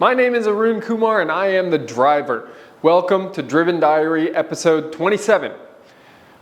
My name is Arun Kumar and I am the driver. Welcome to Driven Diary episode 27.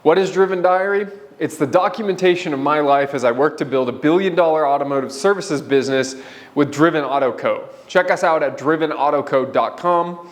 What is Driven Diary? It's the documentation of my life as I work to build $1 billion automotive services business with Driven Auto Co. Check us out at drivenautoco.com.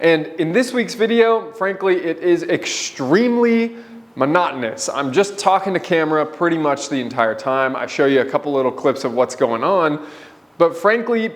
And in this week's video, frankly, it is extremely monotonous. I'm just talking to camera pretty much the entire time. I show you a couple little clips of what's going on, but frankly,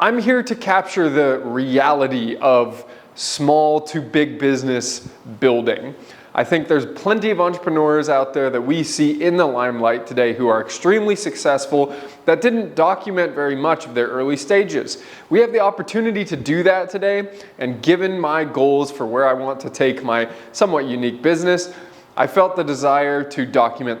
I'm here to capture the reality of small to big business building. I think there's plenty of entrepreneurs out there that we see in the limelight today who are extremely successful that didn't document very much of their early stages. We have the opportunity to do that today, and given my goals for where I want to take my somewhat unique business, I felt the desire to document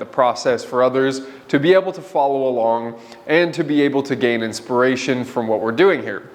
the process for others to be able to follow along and to be able to gain inspiration from what we're doing here.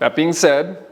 That being said,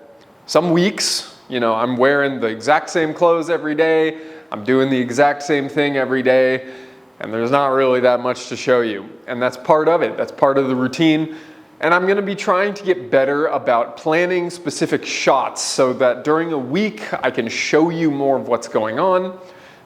some weeks, I'm wearing the exact same clothes every day, I'm doing the exact same thing every day, and there's not really that much to show you. And that's part of it, that's part of the routine. And I'm gonna be trying to get better about planning specific shots so that during a week I can show you more of what's going on.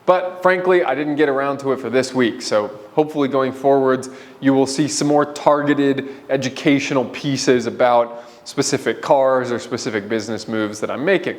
But frankly, I didn't get around to it for this week. So hopefully going forwards, you will see some more targeted educational pieces about specific cars or specific business moves that I'm making.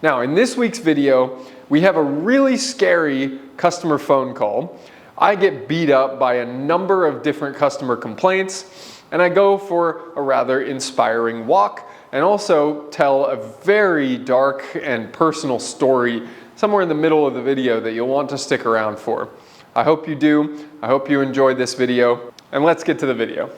Now, in this week's video, we have a really scary customer phone call. I get beat up by a number of different customer complaints, and I go for a rather inspiring walk and also tell a very dark and personal story somewhere in the middle of the video that you'll want to stick around for. I hope you do. I hope you enjoyed this video, and let's get to the video.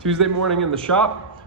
Tuesday morning in the shop,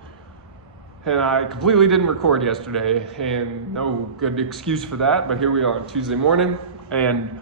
and I completely didn't record yesterday, and no good excuse for that, but here we are on Tuesday morning, and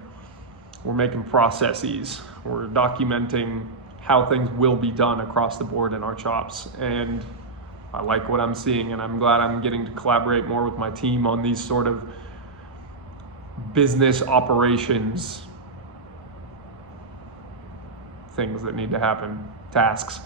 we're making processes. We're documenting how things will be done across the board in our shops, and I like what I'm seeing, and I'm glad I'm getting to collaborate more with my team on these sort of business operations things that need to happen, tasks.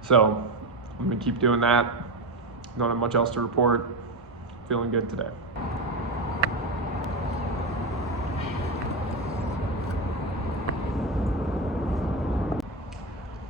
So I'm gonna keep doing that. Don't have much else to report. Feeling good today.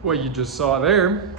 What you just saw there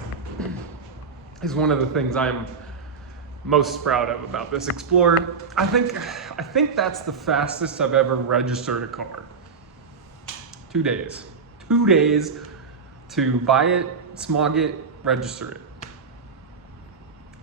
is one of the things I'm most proud of about this Explorer. I think that's the fastest I've ever registered a car. 2 days. 2 days to buy it, smog it, register it.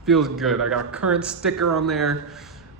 Feels good. I got a current sticker on there.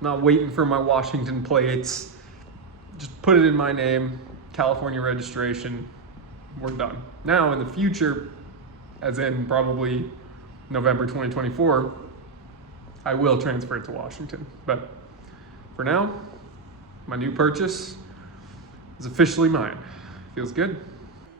I'm not waiting for my Washington plates. Just put it in my name, California registration. We're done. Now in the future, as in probably November 2024, I will transfer it to Washington. But for now, my new purchase is officially mine. Feels good.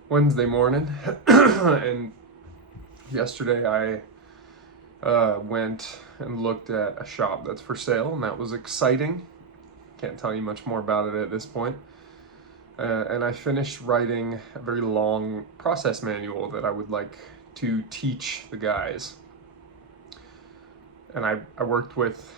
Wednesday morning, and yesterday I went and looked at a shop that's for sale, and that was exciting. Can't tell you much more about it at this point. And I finished writing a very long process manual that I would like to teach the guys. And I worked with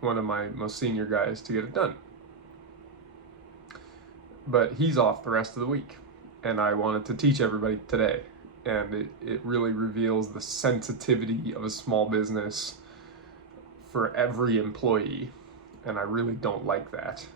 one of my most senior guys to get it done. But he's off the rest of the week, and I wanted to teach everybody today. And it really reveals the sensitivity of a small business for every employee. And I really don't like that.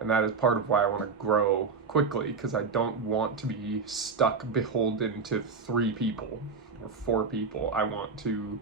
And that is part of why I want to grow quickly, because I don't want to be stuck beholden to 3 people or 4 people. I want to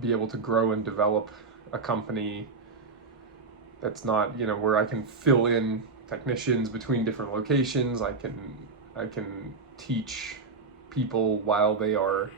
be able to grow and develop a company that's not, where I can fill in technicians between different locations. I can teach people while they are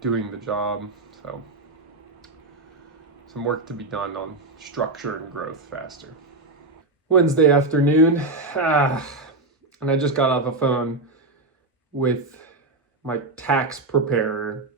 doing the job. So some work to be done on structure and growth faster. Wednesday afternoon, and I just got off a phone with my tax preparer,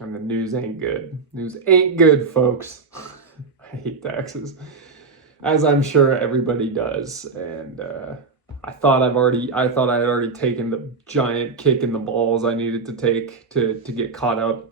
and the news ain't good. News ain't good, folks. I hate taxes. as I'm sure everybody does. And I thought I had already taken the giant kick in the balls I needed to take to get caught up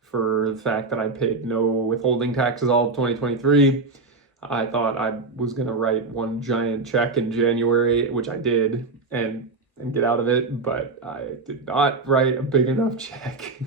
for the fact that I paid no withholding taxes all of 2023. I thought I was gonna write one giant check in January, which I did, and get out of it, but I did not write a big enough check.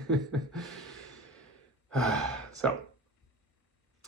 So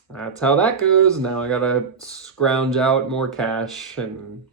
that's how that goes. Now I gotta scrounge out more cash and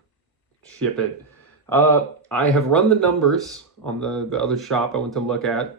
ship it. I have run the numbers on the other shop I went to look at,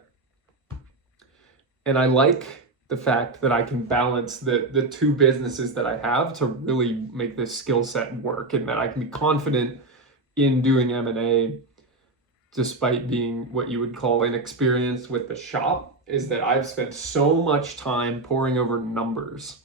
and I like the fact that I can balance the two businesses that I have to really make this skill set work, and that I can be confident in doing M&A despite being what you would call inexperienced with the shop, is that I've spent so much time poring over numbers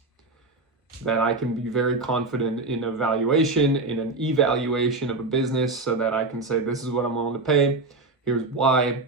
that I can be very confident in a valuation, in an evaluation of a business, so that I can say, this is what I'm willing to pay, here's why,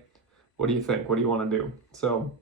what do you think, what do you want to do? So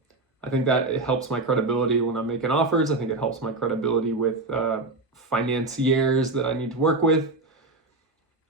I think that it helps my credibility when I'm making offers. I think it helps my credibility with financiers that I need to work with.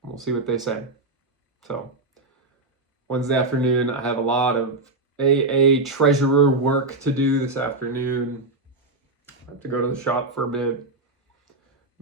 We'll see what they say. So Wednesday afternoon, I have a lot of AA treasurer work to do this afternoon. I have to go to the shop for a bit,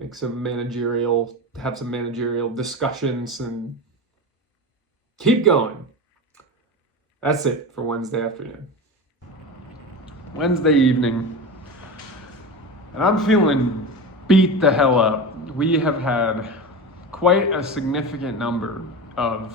have some managerial discussions, and keep going. That's it for Wednesday afternoon. Wednesday evening, and I'm feeling beat the hell up. We have had quite a significant number of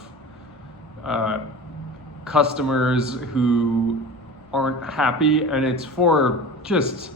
customers who aren't happy, and it's for just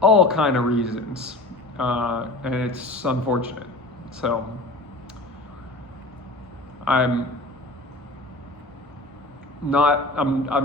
all kind of reasons, and it's unfortunate. So I'm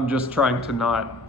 just trying to not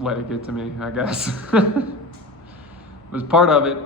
let it get to me, I guess. It was part of it,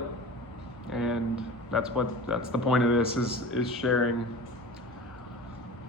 and that's the point of this, is sharing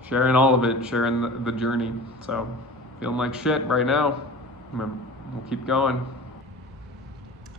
all of it, sharing the journey. So feeling like shit right now. We'll keep going.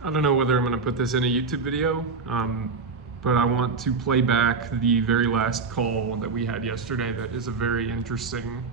I don't know whether I'm going to put this in a YouTube video, but I want to play back the very last call that we had yesterday. That is a very interesting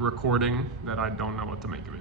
recording that I don't know what to make of it.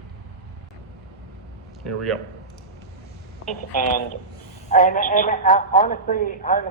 Here we go. And honestly, I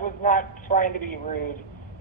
was not trying to be rude,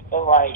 but like,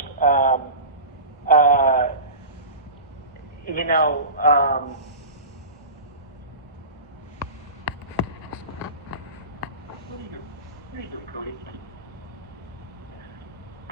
you know,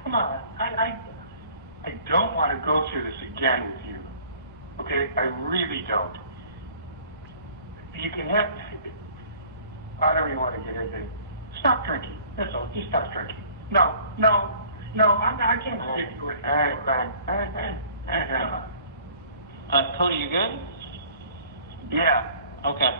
come on, I don't want to go through this again with you, okay? I really don't. You can have, I don't even want to get into it. Stop drinking, that's all, just stop drinking. No, I can't stick to it. All right, fine. Cody, you good? Yeah. Okay.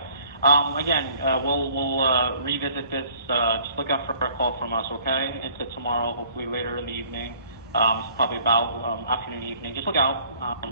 Again, we'll revisit this. Just look out for a call from us, okay? It's tomorrow, hopefully later in the evening. It's probably about afternoon, evening. Just look out.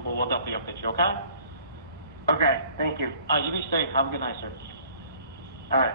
We'll definitely update you, okay? Okay, thank you. You be safe. Have a good night, sir. All right.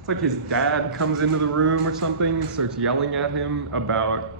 It's like his dad comes into the room or something and starts yelling at him about,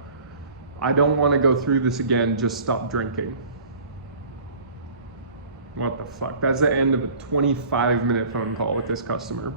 I don't want to go through this again, just stop drinking. What the fuck? That's the end of a 25-minute phone call with this customer.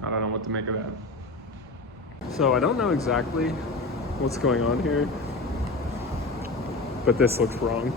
I don't know what to make of that. So I don't know exactly what's going on here, but this looks wrong.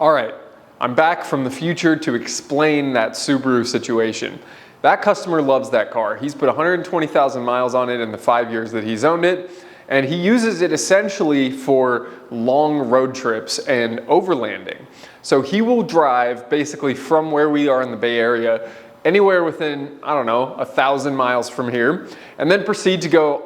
All right, I'm back from the future to explain that Subaru situation. That customer loves that car. He's put 120,000 miles on it in the 5 years that he's owned it, and he uses it essentially for long road trips and overlanding. So he will drive basically from where we are in the Bay Area anywhere within, I don't know, 1,000 miles from here, and then proceed to go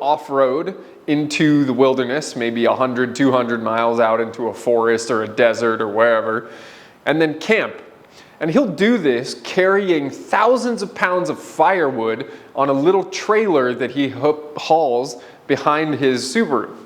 off-road into the wilderness, maybe 100, 200 miles out into a forest or a desert or wherever, and then camp. And he'll do this carrying thousands of pounds of firewood on a little trailer that he hauls behind his Subaru.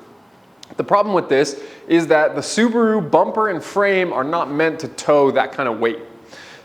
The problem with this is that the Subaru bumper and frame are not meant to tow that kind of weight.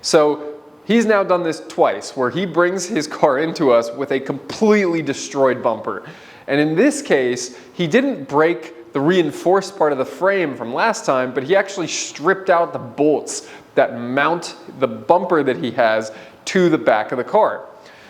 So he's now done this twice, where he brings his car into us with a completely destroyed bumper. And in this case, he didn't break the reinforced part of the frame from last time, but he actually stripped out the bolts that mount the bumper that he has to the back of the car.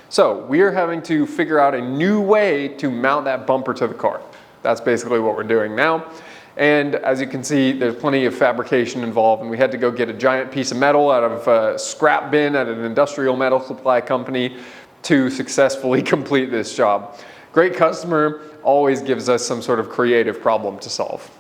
So we are having to figure out a new way to mount that bumper to the car. That's basically what we're doing now. And as you can see, there's plenty of fabrication involved, and we had to go get a giant piece of metal out of a scrap bin at an industrial metal supply company to successfully complete this job. Great customer, always gives us some sort of creative problem to solve.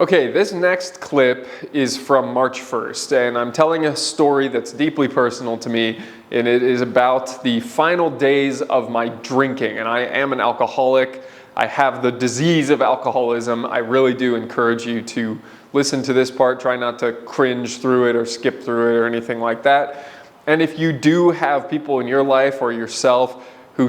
Okay, this next clip is from March 1st, and I'm telling a story that's deeply personal to me, and it is about the final days of my drinking. And I am an alcoholic. I have the disease of alcoholism. I really do encourage you to listen to this part. Try not to cringe through it or skip through it or anything like that. And if you do have people in your life or yourself who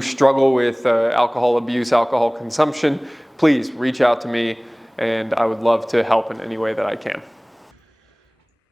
struggle with alcohol abuse, alcohol consumption, please reach out to me, and I would love to help in any way that I can.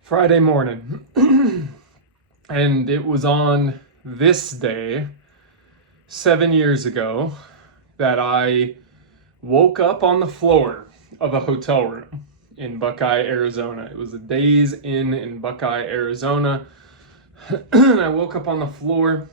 Friday morning, and it was on this day, 7 years ago, that I woke up on the floor of a hotel room in Buckeye, Arizona. It was a Days Inn in Buckeye, Arizona. I woke up on the floor,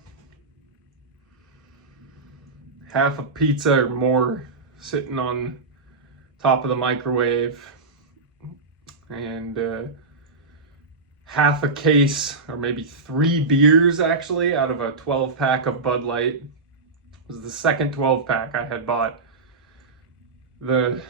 half a pizza or more sitting on top of the microwave, and half a case, or maybe 3 beers actually, out of a 12-pack of Bud Light. It was the second 12-pack I had bought the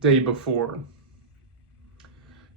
day before.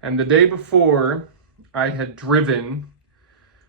And the day before, I had driven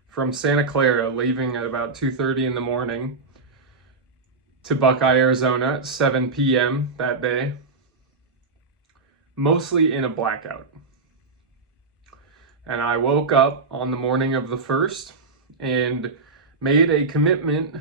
from Santa Clara, leaving at about 2:30 in the morning, to Buckeye, Arizona at 7 p.m. that day, mostly in a blackout. And I woke up on the morning of the 1st and made a commitment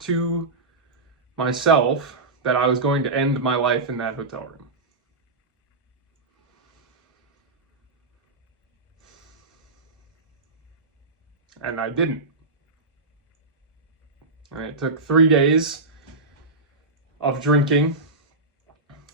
to myself that I was going to end my life in that hotel room. And I didn't. And it took 3 days of drinking.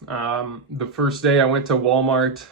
The first day I went to Walmart,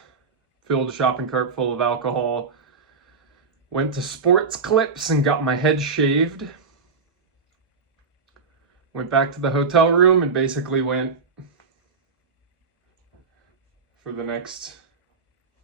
filled a shopping cart full of alcohol, went to Sports Clips and got my head shaved, went back to the hotel room and basically went for the next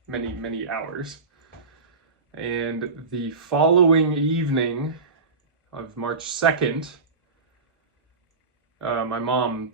many hours. And the following evening of March 2nd, my mom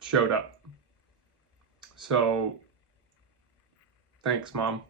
showed up. So, thanks, Mom.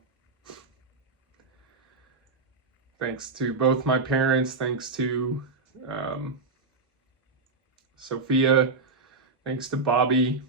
Thanks to both my parents, thanks to Sophia, thanks to Bobby.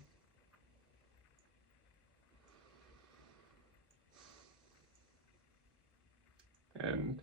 And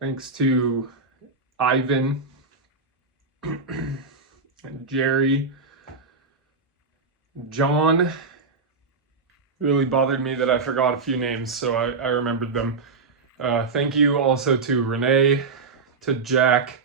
thanks to Ivan and Jerry. John, really bothered me that I forgot a few names, so I remembered them. Thank you also to Renee, to Jack,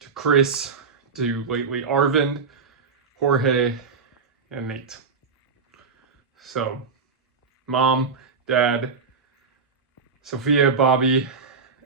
to Chris, to lately Arvind, Jorge, and Nate. So, Mom, Dad, Sophia, Bobby,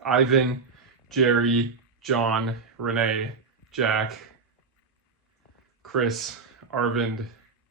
Ivan, Jerry, John, Renee, Jack, Chris, Arvind,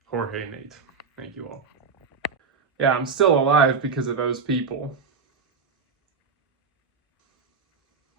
Jorge, Nate. Thank you all. Yeah, I'm still alive because of those people.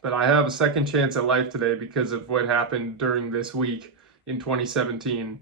But I have a second chance at life today because of what happened during this week in 2017.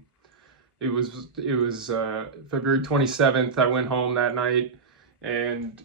It was February 27th. I went home that night and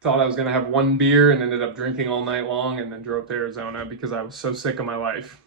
thought I was going to have 1 beer and ended up drinking all night long, and then drove to Arizona because I was so sick of my life.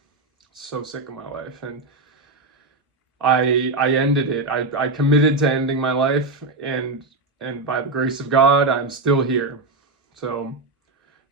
So sick of my life. And I ended it. I committed to ending my life, and by the grace of God, I'm still here. So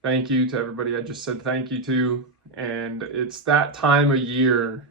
thank you to everybody I just said thank you to. And it's that time of year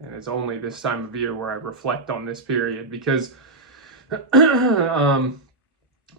And it's only this time of year where I reflect on this period because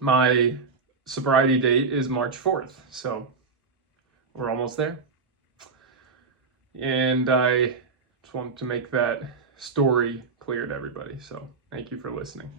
my sobriety date is March 4th. So we're almost there. And I just want to make that story clear to everybody. So thank you for listening.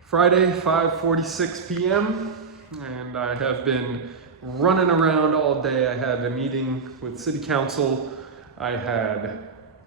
Friday, 5:46 p.m. and I have been running around all day. I had a meeting with city council. I had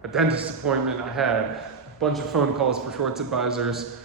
a dentist appointment. I had a bunch of phone calls for Schwartz Advisors,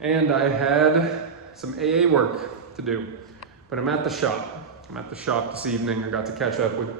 and I had some AA work to do. But I'm at the shop. I'm at the shop this evening. I got to catch up with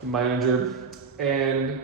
the manager, and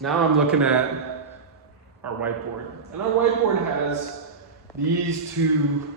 now I'm looking at our whiteboard. And our whiteboard has these two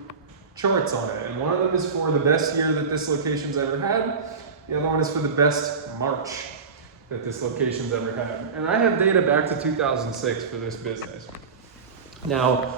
charts on it, and one of them is for the best year that this location's ever had. The other one is for the best March that this location's ever had. And I have data back to 2006 for this business. Now,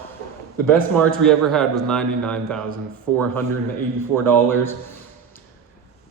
the best March we ever had was $99,484,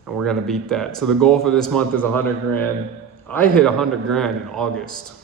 and we're gonna beat that. So the goal for this month is 100 grand. I hit 100 grand in August,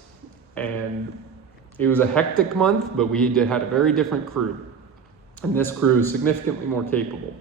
and it was a hectic month, but we had a very different crew. And this crew is significantly more capable.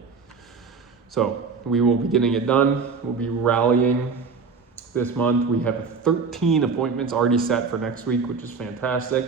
So we will be getting it done. We'll be rallying this month. We have 13 appointments already set for next week, which is fantastic.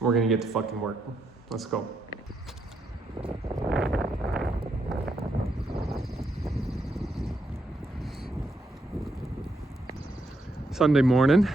We're gonna get to fucking work. Let's go. Sunday morning,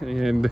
and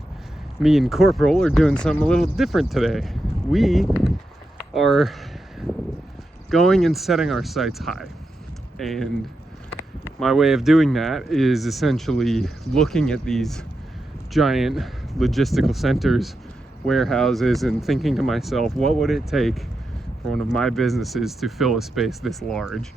me and Corporal are doing something a little different today. We are going and setting our sights high. And my way of doing that is essentially looking at these giant logistical centers, warehouses, and thinking to myself, what would it take for one of my businesses to fill a space this large?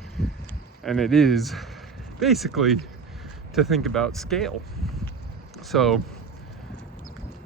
And it is basically to think about scale. So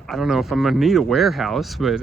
I don't know if I'm gonna need a warehouse, but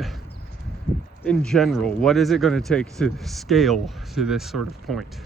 in general, what is it gonna take to scale to this sort of point?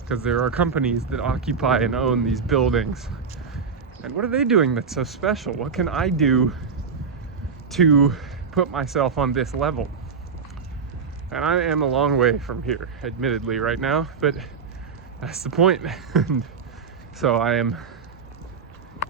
Because there are companies that occupy and own these buildings. And what are they doing that's so special? What can I do to put myself on this level? And I am a long way from here, admittedly, right now, but that's the point. And so I am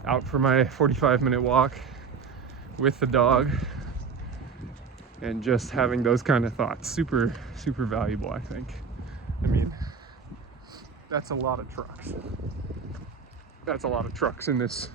out for my 45-minute walk with the dog and just having those kind of thoughts. Super, super valuable, I think. I mean, that's a lot of trucks. That's a lot of trucks in this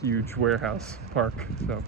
huge warehouse park, so.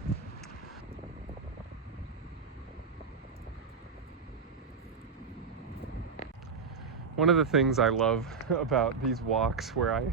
One of the things I love about these walks where I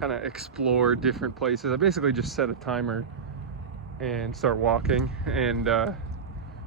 kind of explore different places, I basically just set a timer and start walking. And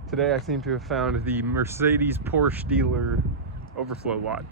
today I seem to have found the Mercedes Porsche dealer overflow lot.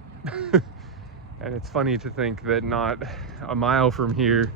And it's funny to think that not a mile from here,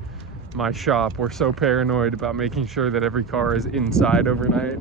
my shop, we're so paranoid about making sure that every car is inside overnight.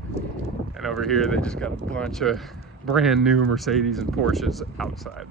And over here, they just got a bunch of brand new Mercedes and Porsches outside.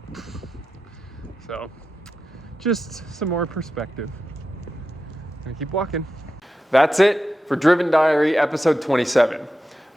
So, just some more perspective. Gonna keep walking. That's it for Driven Diary episode 27.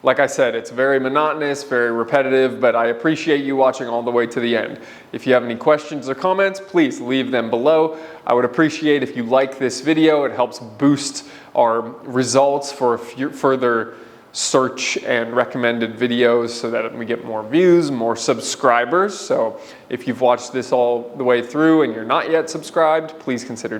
Like I said, it's very monotonous, very repetitive, but I appreciate you watching all the way to the end. If you have any questions or comments, please leave them below. I would appreciate if you like this video. It helps boost our results for further search and recommended videos so that we get more views, more subscribers. So if you've watched this all the way through and you're not yet subscribed, please consider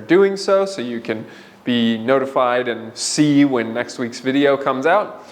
doing so you can be notified and see when next week's video comes out.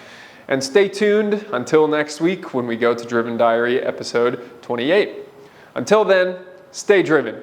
And stay tuned until next week when we go to Driven Diary episode 28. Until then, stay driven.